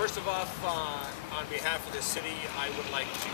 First of all, on behalf of the city, I would like to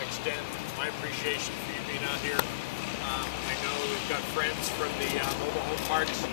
extend my appreciation for you being out here. I know we've got friends from the mobile home parks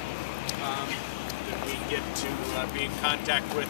that we get to be in contact with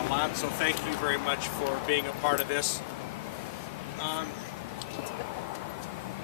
a lot, so thank you very much for being a part of this.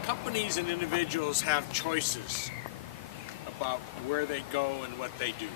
Companies and individuals have choices about where they go and what they do.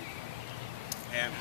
And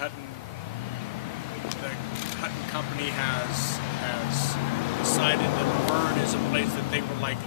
the Hutton company has decided that Verne is a place that they would like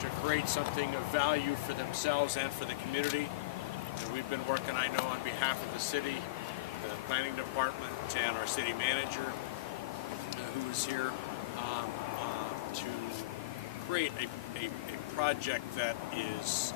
to create something of value for themselves and for the community. And we've been working, I know, on behalf of the city, the planning department, and our city manager, who is here, to create a project that is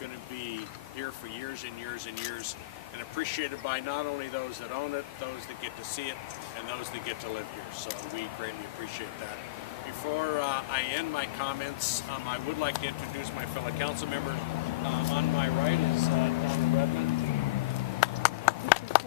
going to be here for years and years and years, and appreciated by not only those that own it, those that get to see it, and those that get to live here. So we greatly appreciate that. Before I end my comments, I would like to introduce my fellow council members. On my right is Don Redmond.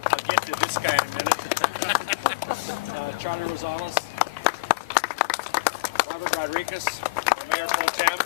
I'll get to this guy in a minute. Charlie Rosales, Robert Rodriguez, Mayor Pro Tem,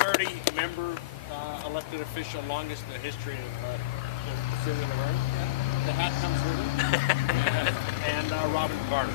30-member elected official, longest in the history of the city of Verne. The hat comes with it. And Robin Carter.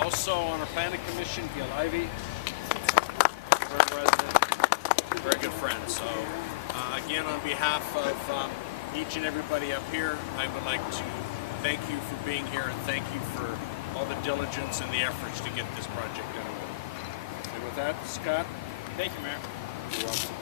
Also on our planning commission, Gil Ivey, Verne resident, very good friend. So again, on behalf of each and everybody up here, I would like to thank you for being here and thank you for all the diligence and the efforts to get this project underway. And with that, Scott. Thank you, Mayor. You're welcome.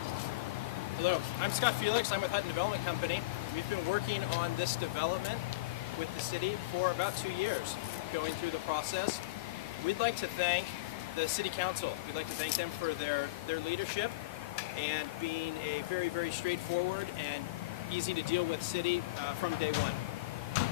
Hello, I'm Scott Felix. I'm with Hutton Development Company. We've been working on this development with the city for about 2 years, going through the process. We'd like to thank the City Council. We'd like to thank them for their leadership and being a very, very straightforward and easy to deal with city from day one.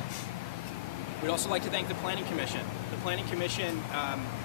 We'd also like to thank the Planning Commission. The Planning Commission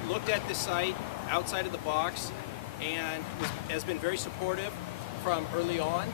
looked at the site outside of the box and has been very supportive from early on.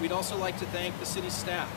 We'd also like to thank the city staff,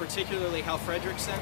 particularly Hal Fredrickson,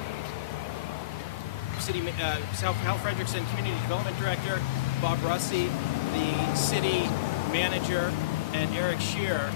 Hal Fredrickson, Community Development Director, Bob Russi, the city manager, and Eric Shear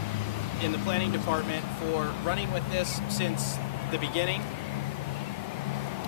in the planning department for running with this since the beginning.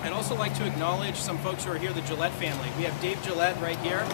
I'd also like to acknowledge some folks who are here, the Gillette family. We have Dave Gillette right here.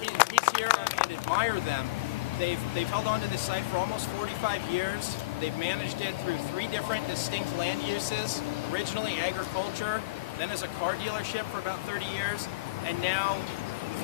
He's here and admire them. They've held on to this site for almost 45 years. They've managed it through 3 different distinct land uses, originally agriculture, then as a car dealership for about 30 years, and now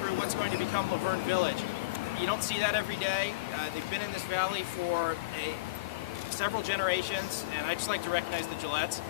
through what's going to become Laverne Village. You don't see that every day. They've been in this valley for several generations, and I'd just like to recognize the Gillettes.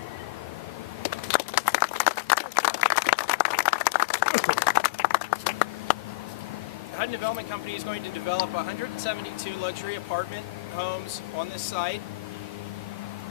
The Hutton Development Company is going to develop 172 luxury apartment homes on this site.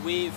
We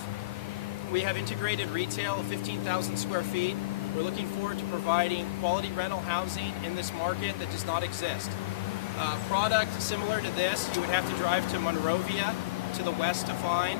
have integrated retail of 15,000 square feet. We're looking forward to providing quality rental housing in this market that does not exist. Product similar to this, you would have to drive to Monrovia to the west to find,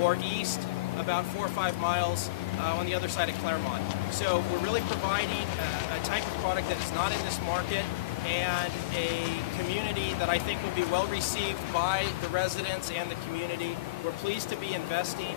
or east about 4 or 5 miles on the other side of Claremont. So we're really providing a type of product that is not in this market, and a community that I think will be well received by the residents and the community. We're pleased to be investing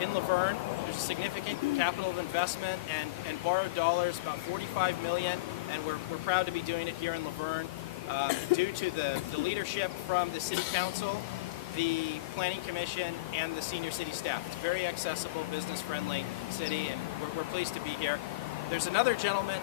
in Laverne. There's a significant capital investment and borrowed dollars, about $45 million, and we're proud to be doing it here in Laverne due to the leadership from the City Council, the Planning Commission, and the senior city staff. It's a very accessible, business-friendly city, and we're pleased to be here. There's another gentleman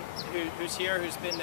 who's here who's been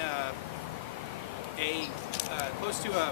close to a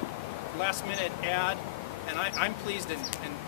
last-minute ad, and I'm pleased and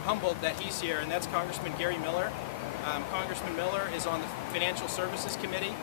humbled that he's here, and that's Congressman Gary Miller. Congressman Miller is on the Financial Services Committee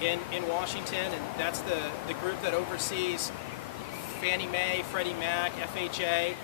in Washington, and that's the group that oversees Fannie Mae, Freddie Mac, FHA,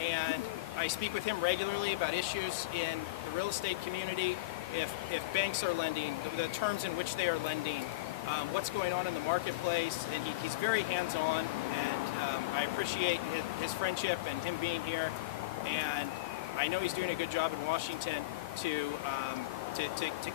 and I speak with him regularly about issues in the real estate community, if banks are lending, the terms in which they are lending, what's going on in the marketplace, and he's very hands-on, and I appreciate his friendship and him being here, and I know he's doing a good job in Washington to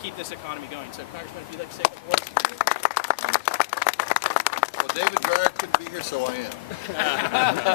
keep this economy going. So, Congressman, if you'd like to say a couple words. Well, David Dreyer couldn't be here, so I am.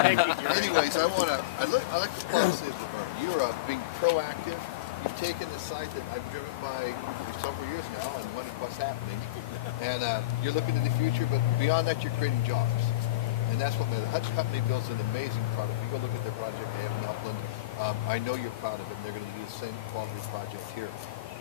Thank you. Anyways, I like the policy of the Verne. You're being proactive. You've taken the site that I've driven by for several years now and wondered what's happening. And you're looking to the future, but beyond that, you're creating jobs. And that's what the Hutch Company builds an amazing product. You go look at their project they have in Upland. I know you're proud of it, and they're going to do the same quality project here.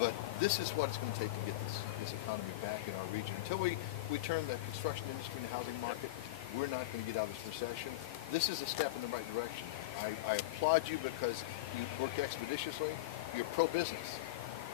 But this is what it's going to take to get this economy back in our region. Until we turn the construction industry and the housing market, we're not going to get out of this recession. This is a step in the right direction. I applaud you because you work expeditiously. You're pro-business,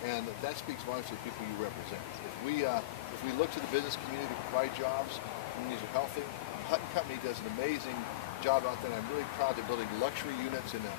and that speaks volumes to the people you represent. If we look to the business community to provide jobs, communities are healthy. Hutton Company does an amazing job out there, and I'm really proud they're building luxury units in a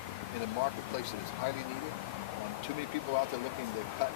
marketplace that is highly needed. Too many people out there looking to cut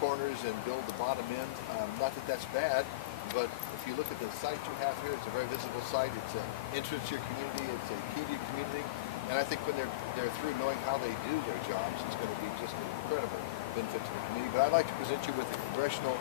corners and build the bottom end. Not that that's bad, but if you look at the site you have here, it's a very visible site. It's an entrance to your community. It's a key to your community. And I think when they're through knowing how they do their jobs, it's going to be just an incredible benefit to the community. But I'd like to present you with a congressional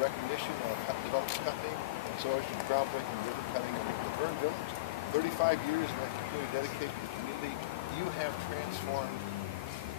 recognition of Hutton Development Company, and so is the groundbreaking ribbon cutting of the Verne Village. 35 years in that community dedicated to the community. You have transformed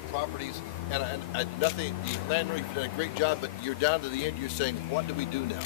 properties, and nothing, the landlord, you've done a great job, but you're down to the end, you're saying, what do we do now?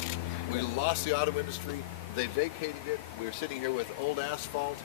We lost the auto industry, they vacated it, we're sitting here with old asphalt,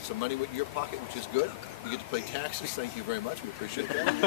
some money in your pocket, which is good. You get to pay taxes, thank you very much, we appreciate that. And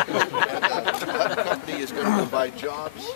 the company is going to provide jobs,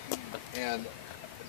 and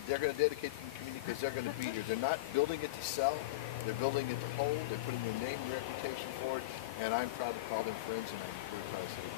they're going to dedicate to the community because they're going to be here. They're not building it to sell, they're building it to hold, they're putting their name and reputation forward, and I'm proud to call them friends, and I'm very proud to say it.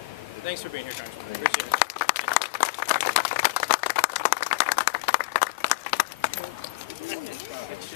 Thanks for being here, Congressman. I appreciate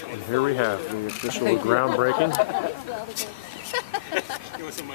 it. And here we have the official groundbreaking.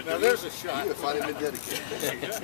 Now there's a shot. You have finally been dedicated.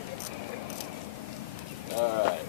All right.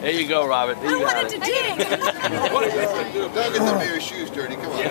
There you go, Robert. There you got it. Don't get the mayor's shoes dirty. Come on.